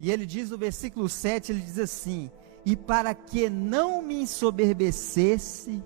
E ele diz no versículo 7, ele diz assim: e para que não me ensoberbecesse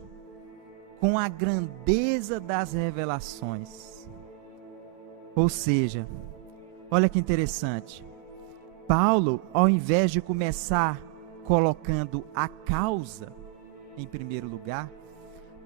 com a grandeza das revelações. Ou seja, olha que interessante, Paulo, ao invés de começar colocando a causa em primeiro lugar,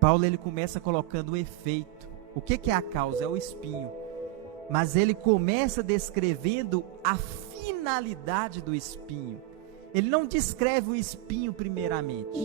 Paulo ele começa colocando o efeito. O que é a causa? É o espinho. Mas ele começa descrevendo a finalidade do espinho. Ele não descreve o espinho primeiramente,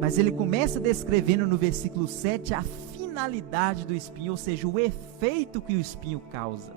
mas ele começa descrevendo no versículo 7 a finalidade do espinho, ou seja, o efeito que o espinho causa.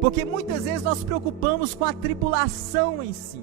Porque muitas vezes nós preocupamos com a tribulação em si,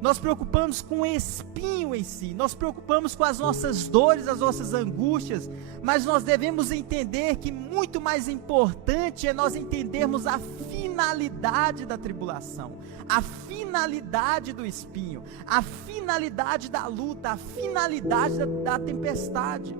nós preocupamos com o espinho em si, nós preocupamos com as nossas dores, as nossas angústias, mas nós devemos entender que muito mais importante é nós entendermos a finalidade da tribulação, a finalidade do espinho, a finalidade da luta, a finalidade da tempestade.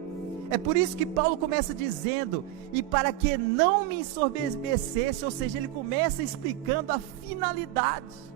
É por isso que Paulo começa dizendo, e para que não me ensoberbecesse, ou seja, ele começa explicando a finalidade.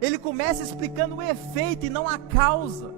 Ele começa explicando o efeito e não a causa.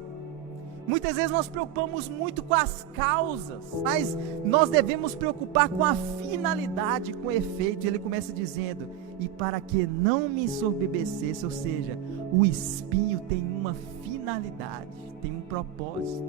Muitas vezes nós preocupamos muito com as causas, mas nós devemos preocupar com a finalidade, com o efeito. Ele começa dizendo, e para que não me ensoberbecesse, ou seja, o espinho tem uma finalidade, tem um propósito.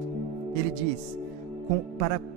Ele diz,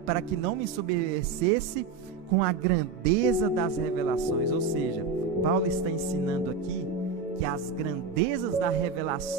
para que não me ensoberbecesse com a grandeza das revelações. Ou seja, Paulo está ensinando aqui que as grandezas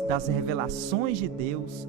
das revelações de Deus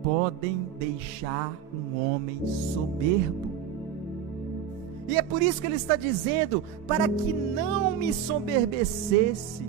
podem deixar um homem soberbo. E é por isso que ele está dizendo, para que não me ensoberbecesse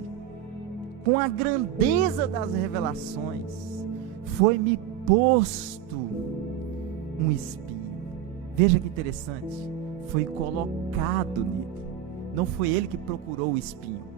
com a grandeza das revelações, foi-me posto um espinho. Veja que interessante, foi colocado nele, não foi ele que procurou o espinho.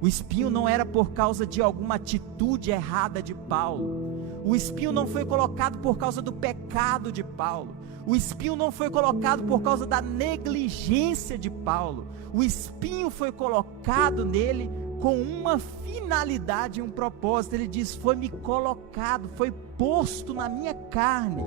O espinho não era por causa de alguma atitude errada de Paulo. O espinho não foi colocado por causa do pecado de Paulo. O espinho não foi colocado por causa da negligência de Paulo. O espinho foi colocado nele com uma finalidade e um propósito. Ele diz, foi-me colocado, foi posto na minha carne.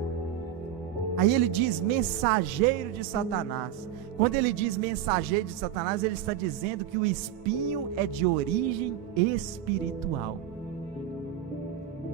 Aí ele diz, mensageiro de Satanás. Quando ele diz mensageiro de Satanás, ele está dizendo que o espinho é de origem espiritual.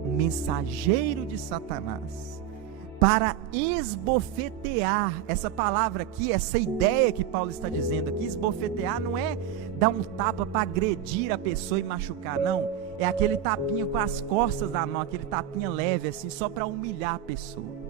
Um mensageiro de Satanás, para esbofetear. Essa palavra aqui, essa ideia que Paulo está dizendo aqui, esbofetear não é dar um tapa para agredir a pessoa e machucar, não. É aquele tapinha com as costas da mão, aquele tapinha leve assim, só para humilhar a pessoa.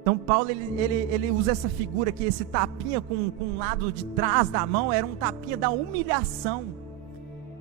Então Paulo ele usa essa figura aqui, esse tapinha com um lado de trás da mão, era um tapinha da humilhação,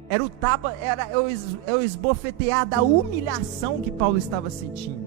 era o tapa, era o esbofetear da humilhação que Paulo estava sentindo.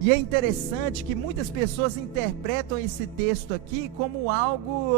E é interessante que muitas pessoas interpretam esse texto aqui como algo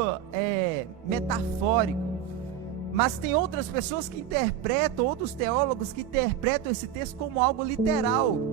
metafórico, mas tem outras pessoas que interpretam, outros teólogos que interpretam esse texto como algo literal.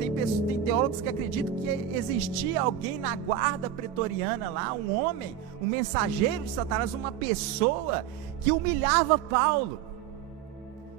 Tem teólogos que acreditam que existia alguém na guarda pretoriana lá, um homem, um mensageiro de Satanás, uma pessoa que humilhava Paulo.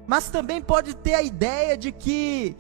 Mas também pode ter a ideia de que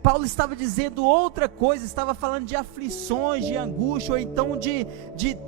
Paulo estava dizendo outra coisa, estava falando de aflições, de angústia, ou então de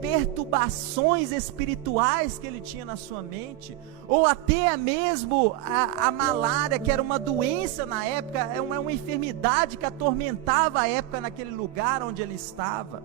perturbações espirituais que ele tinha na sua mente, ou até mesmo a malária, que era uma doença na época, é uma enfermidade que atormentava a época naquele lugar onde ele estava.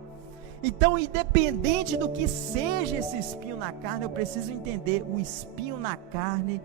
Então, independente do que seja esse espinho na carne, eu preciso entender, o espinho na carne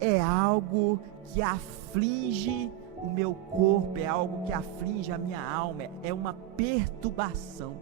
é algo que aflige o meu corpo, é algo que aflige a minha alma, é uma perturbação.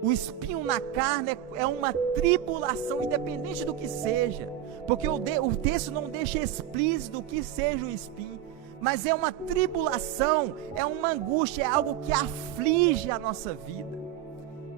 O espinho na carne é uma tribulação, independente do que seja, porque o texto não deixa explícito o que seja o espinho, mas é uma tribulação, é uma angústia, é algo que aflige a nossa vida.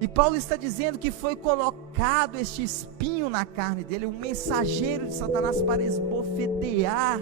E Paulo está dizendo que foi colocado este espinho na carne dele, um mensageiro de Satanás para esbofetear.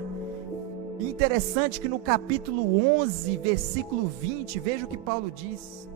Interessante que no capítulo 11, versículo 20, veja o que Paulo diz: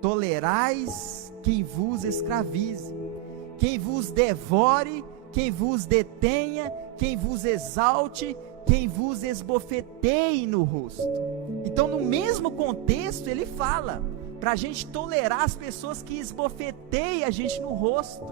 tolerais quem vos escravize, quem vos devore, quem vos detenha, quem vos exalte, quem vos esbofeteie no rosto. Então, no mesmo contexto, ele fala para a gente tolerar as pessoas que esbofeteiam a gente no rosto.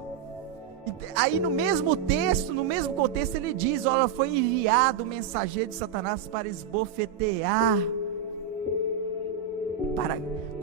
Aí no mesmo texto, no mesmo contexto, ele diz: olha, foi enviado o mensageiro de Satanás para esbofetear,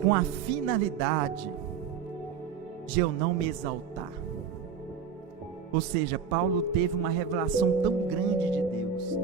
com a finalidade de eu não me exaltar. Ou seja, Paulo teve uma revelação tão grande de Deus,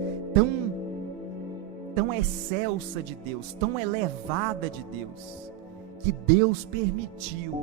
tão excelsa de Deus, tão elevada de Deus, que Deus permitiu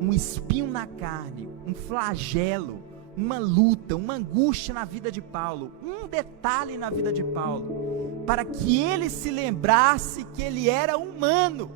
um espinho na carne, um flagelo, uma luta, uma angústia na vida de Paulo, um detalhe na vida de Paulo, para que ele se lembrasse que ele era humano,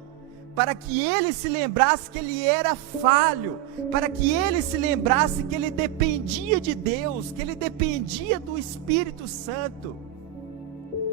para que ele se lembrasse que ele era falho, para que ele se lembrasse que ele dependia de Deus, que ele dependia do Espírito Santo,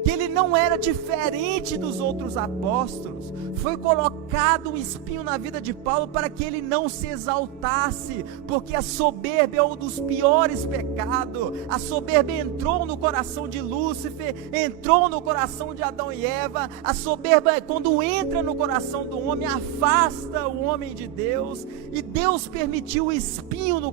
que ele não era diferente dos outros apóstolos. Foi colocado um espinho na vida de Paulo para que ele não se exaltasse, porque a soberba é um dos piores pecados. A soberba entrou no coração de Lúcifer, entrou no coração de Adão e Eva. A soberba, quando entra no coração do homem, afasta o homem de Deus, e Deus permitiu o espinho no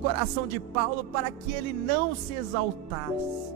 coração de Paulo para que ele não se exaltasse.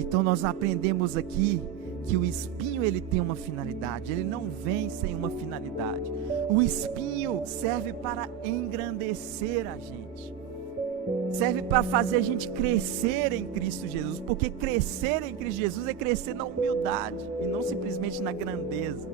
Então nós aprendemos aqui que o espinho, ele tem uma finalidade, ele não vem sem uma finalidade. O espinho serve para engrandecer a gente, serve para fazer a gente crescer em Cristo Jesus, porque crescer em Cristo Jesus é crescer na humildade, e não simplesmente na grandeza,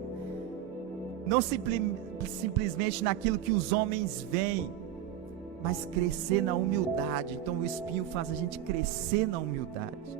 não simplesmente naquilo que os homens veem, mas crescer na humildade. Então o espinho faz a gente crescer na humildade.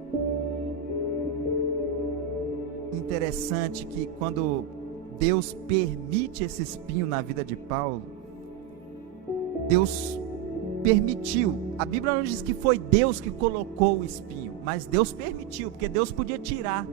Interessante que quando Deus permite esse espinho na vida de Paulo, Deus permitiu. A Bíblia não diz que foi Deus que colocou o espinho, mas Deus permitiu, porque Deus podia tirar.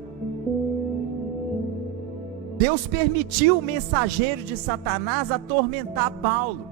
Deus permitiu o mensageiro de Satanás atormentar Paulo.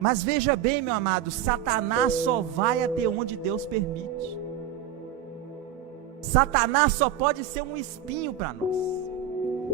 Mas veja bem, meu amado, Satanás só vai até onde Deus permite. Satanás só pode ser um espinho para nós.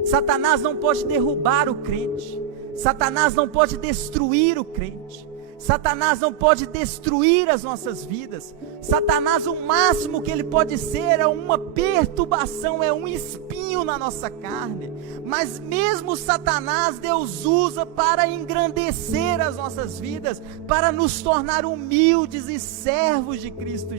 Satanás não pode derrubar o crente. Satanás não pode destruir o crente. Satanás não pode destruir as nossas vidas. Satanás, o máximo que ele pode ser é uma perturbação, é um espinho na nossa carne. Mas mesmo Satanás, Deus usa para engrandecer as nossas vidas, para nos tornar humildes e servos de Cristo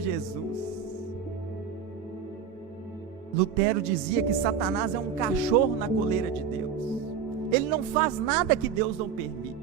Jesus. Lutero dizia que Satanás é um cachorro na coleira de Deus. Ele não faz nada que Deus não permite.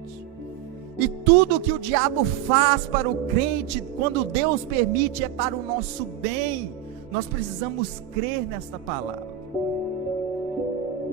E tudo que o diabo faz para o crente, quando Deus permite, é para o nosso bem. Nós precisamos crer nesta palavra.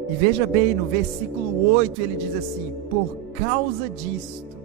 E veja bem, no versículo 8 ele diz assim: por causa disto,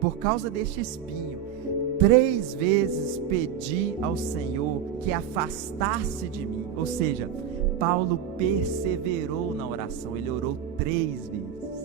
por causa deste espinho, 3 vezes pedi ao Senhor que afastasse de mim. Ou seja, Paulo perseverou na oração, ele orou 3 vezes.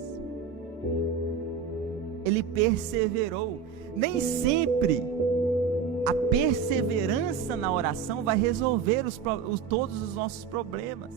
Ele perseverou. Nem sempre a perseverança na oração vai resolver todos os nossos problemas,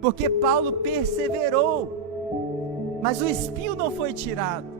porque Paulo perseverou, mas o espinho não foi tirado.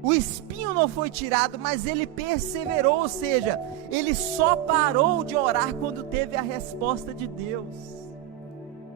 O espinho não foi tirado, mas ele perseverou, ou seja, ele só parou de orar quando teve a resposta de Deus.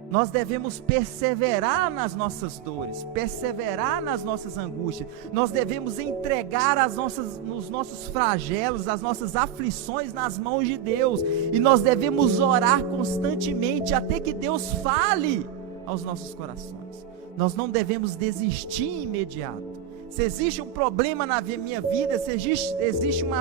Nós devemos perseverar nas nossas dores, perseverar nas nossas angústias. Nós devemos entregar os nossos flagelos, as nossas aflições nas mãos de Deus. E nós devemos orar constantemente até que Deus fale aos nossos corações. Nós não devemos desistir imediato. Se existe um problema na minha vida, se existe uma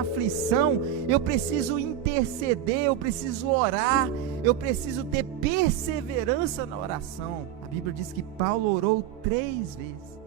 aflição, eu preciso interceder, eu preciso orar, eu preciso ter perseverança na oração. A Bíblia diz que Paulo orou 3 vezes.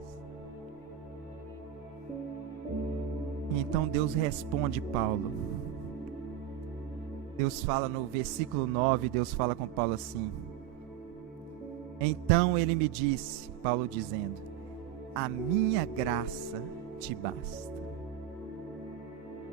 E então Deus responde Paulo. Deus fala no versículo 9, Deus fala com Paulo assim: então ele me disse, Paulo dizendo: a minha graça te basta.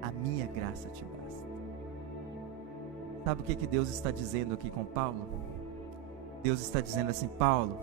A minha graça te basta. Sabe o que Deus está dizendo aqui com Paulo? Deus está dizendo assim: Paulo,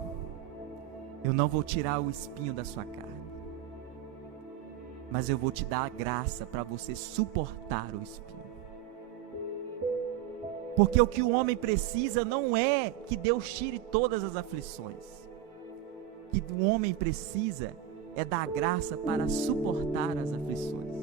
eu não vou tirar o espinho da sua carne, mas eu vou te dar a graça para você suportar o espinho. Porque o que o homem precisa não é que Deus tire todas as aflições. O que o homem precisa é dar graça para suportar as aflições.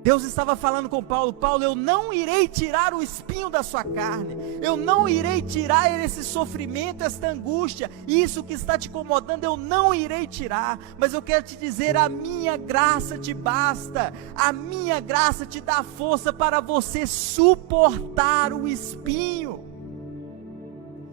Deus estava falando com Paulo: Paulo, eu não irei tirar o espinho da sua carne, eu não irei tirar esse sofrimento, esta angústia, isso que está te incomodando, eu não irei tirar, mas eu quero te dizer, a minha graça te basta, a minha graça te dá força para você suportar o espinho.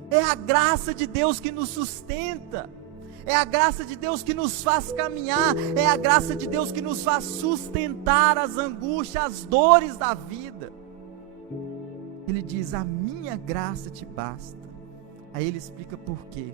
É a graça de Deus que nos sustenta, é a graça de Deus que nos faz caminhar, é a graça de Deus que nos faz sustentar as angústias, as dores da vida. Ele diz: a minha graça te basta. Aí ele explica por quê.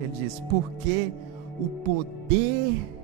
Ele diz: porque o poder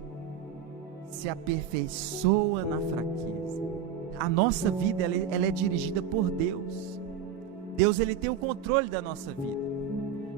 se aperfeiçoa na fraqueza. A nossa vida, ela é dirigida por Deus. Deus, ele tem o controle da nossa vida.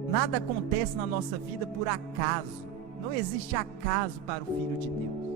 Nada acontece na nossa vida por acaso. Não existe acaso para o Filho de Deus.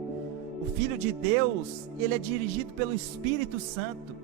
O Filho de Deus, ele é dirigido pelo Espírito Santo.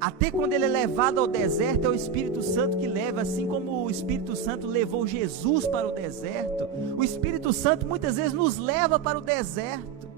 Até quando ele é levado ao deserto, é o Espírito Santo que leva. Assim como o Espírito Santo levou Jesus para o deserto, o Espírito Santo muitas vezes nos leva para o deserto.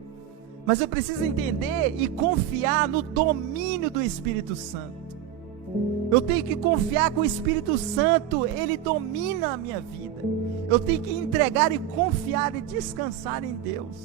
Mas eu preciso entender e confiar no domínio do Espírito Santo. Eu tenho que confiar que o Espírito Santo, ele domina a minha vida. Eu tenho que entregar e confiar e descansar em Deus.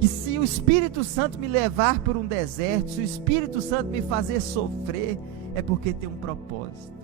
E se o Espírito Santo me levar por um deserto, se o Espírito Santo me fazer sofrer, é porque tem um propósito.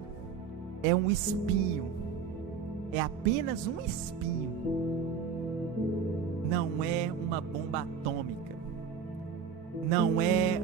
É um espinho. É apenas um espinho. Não é uma bomba atômica. Não é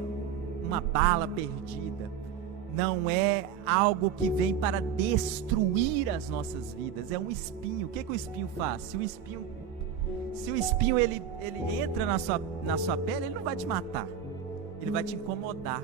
uma bala perdida. Não é algo que vem para destruir as nossas vidas, é um espinho. O que o espinho faz? Se o espinho ele entra na sua pele, ele não vai te matar, ele vai te incomodar,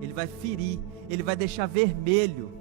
ele vai ferir, ele vai deixar vermelho,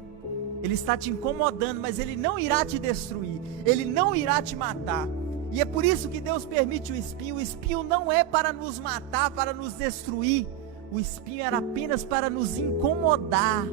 ele está te incomodando, mas ele não irá te destruir, ele não irá te matar. E é por isso que Deus permite o espinho não é para nos matar, para nos destruir. O espinho era apenas para nos incomodar.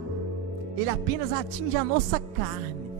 Ele apenas atinge a nossa carne.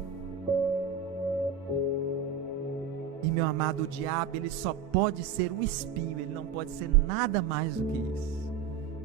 E meu amado, o diabo, ele só pode ser um espinho, ele não pode ser nada mais do que isso.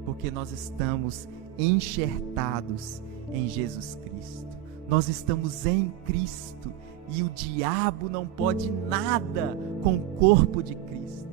Porque nós estamos enxertados em Jesus Cristo. Nós estamos em Cristo. E o diabo não pode nada com o corpo de Cristo.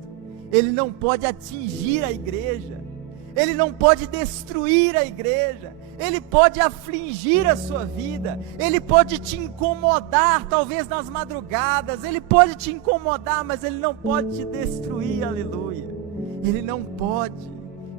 Ele não pode atingir a igreja. Ele não pode destruir a igreja, ele pode afligir a sua vida, ele pode te incomodar, talvez nas madrugadas, ele pode te incomodar, mas ele não pode te destruir, aleluia. Ele não pode,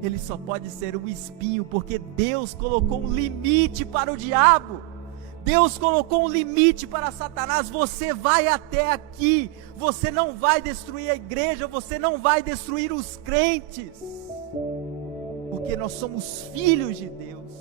ele só pode ser um espinho, porque Deus colocou um limite para o diabo. Deus colocou um limite para Satanás. Você vai até aqui, você não vai destruir a igreja, você não vai destruir os crentes. Porque nós somos filhos de Deus,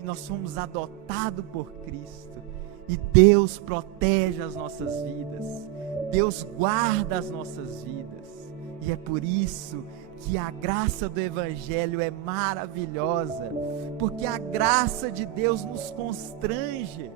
e nós somos adotados por Cristo, e Deus protege as nossas vidas, Deus guarda as nossas vidas, e é por isso que a graça do Evangelho é maravilhosa, porque a graça de Deus nos constrange,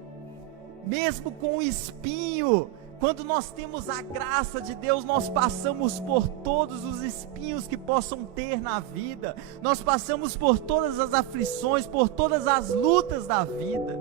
mesmo com o espinho. Quando nós temos a graça de Deus, nós passamos por todos os espinhos que possam ter na vida, nós passamos por todas as aflições, por todas as lutas da vida,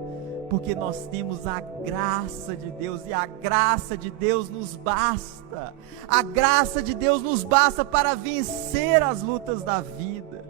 porque nós temos a graça de Deus, e a graça de Deus nos basta. A graça de Deus nos basta para vencer as lutas da vida.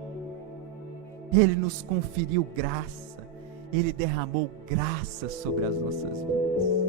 Ele nos conferiu graça, Ele derramou graça sobre as nossas vidas.